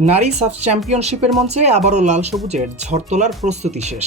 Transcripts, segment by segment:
নারী সাফ চ্যাম্পিয়নশিপের মঞ্চে আবারও লাল সবুজের ঝড় তোলার প্রস্তুতি শেষ।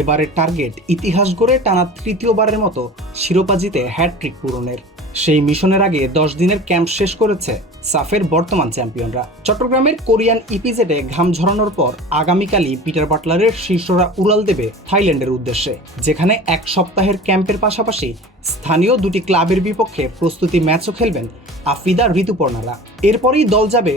এবারের টার্গেট ইতিহাস গড়ে টানা তৃতীয়বারের মতো শিরোপা জিতে হ্যাটট্রিক পূরণের। সেই মিশনের আগে 10 দিনের ক্যাম্প শেষ করেছে সাফের বর্তমান চ্যাম্পিয়নরা। চট্টগ্রামের কোরিয়ান ইপিজেডে ঘাম ঝরানোর পর আগামীকালই পিটার বাটলারের শীর্ষরা উড়াল দেবে থাইল্যান্ডের উদ্দেশ্যে, যেখানে এক সপ্তাহের ক্যাম্পের পাশাপাশি স্থানীয় দুটি ক্লাবের বিপক্ষে প্রস্তুতি ম্যাচও খেলবেন আফিদা ঋতুপর্ণারা। এরপরই দল যাবে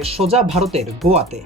সোজা ভারতের গোয়াতে।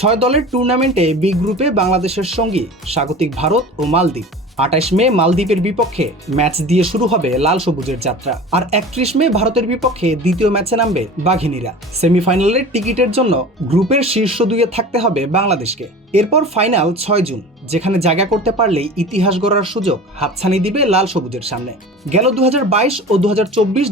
6 দলের টুর্নামেন্টে বি গ্রুপে বাংলাদেশের সঙ্গী স্বাগতিক ভারত ও মালদ্বীপ। 28 মে মালদ্বীপের বিপক্ষে ম্যাচ দিয়ে শুরু হবে লাল সবুজের যাত্রা, আর 31 মে ভারতের বিপক্ষে দ্বিতীয় ম্যাচে নামবে বাঘিনীরা। সেমিফাইনালের টিকিটের জন্য গ্রুপের শীর্ষ দুইয়ে থাকতে হবে বাংলাদেশকে। এরপর ফাইনাল 6 জুন, যেখানে জায়গা করতে পারলেই ইতিহাস গড়ার সুযোগ হাতছানি দিবে লাল সবুজের সামনে। গেল 2022 ও 2024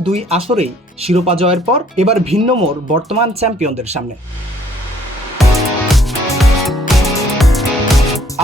দুই আসরেই শিরোপা জয়ের পর এবার ভিন্ন মোড় বর্তমান চ্যাম্পিয়নদের সামনে।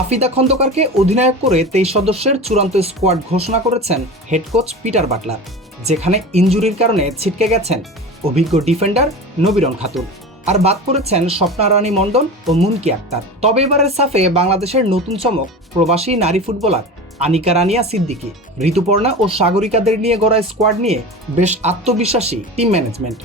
আফিদা খন্দকারকে অধিনায়ক করে 23 সদস্যের চূড়ান্ত স্কোয়াড ঘোষণা করেছেন হেড কোচ পিটার বাটলার, যেখানে ইনজুরির কারণে ছিটকে গেছেন অভিজ্ঞ ডিফেন্ডার নবীরন খাতুন, আর বাদ পড়েছেন স্বপ্না রানী মণ্ডল ও মুনকি আক্তার। তবে এবারের সাফে বাংলাদেশের নতুন চমক প্রবাসী নারী ফুটবলার আনিকা রানিয়া সিদ্দিকী, ঋতুপর্ণা ও সাগরিকাদের নিয়ে গড়া স্কোয়াড নিয়ে বেশ আত্মবিশ্বাসী টিম ম্যানেজমেন্ট।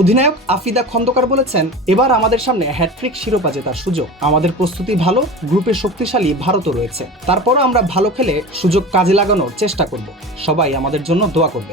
অধিনায়ক আফিদা খন্দকার বলেছেন, এবার আমাদের সামনে হ্যাটট্রিক শিরোপা জেতার সুযোগ। আমাদের প্রস্তুতি ভালো, গ্রুপে শক্তিশালী ভারতও রয়েছে। তারপরও আমরা ভালো খেলে সুযোগ কাজে লাগানোর চেষ্টা করব। সবাই আমাদের জন্য দোয়া করবে।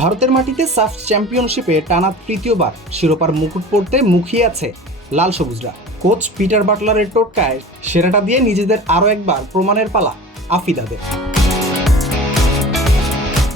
ভারতের মাটিতে সাফ চ্যাম্পিয়নশিপে টানা তৃতীয়বার শিরোপার মুকুট পড়তে মুখিয়ে আছে লাল সবুজরা। কোচ পিটার বাটলারের টোটকায় সেরাটা দিয়ে নিজেদের আরও একবার প্রমাণের পালা আফিদাদের।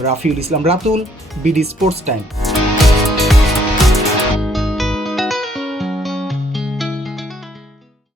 রাফিউল ইসলাম রাতুল, বিডি স্পোর্টস টাইম।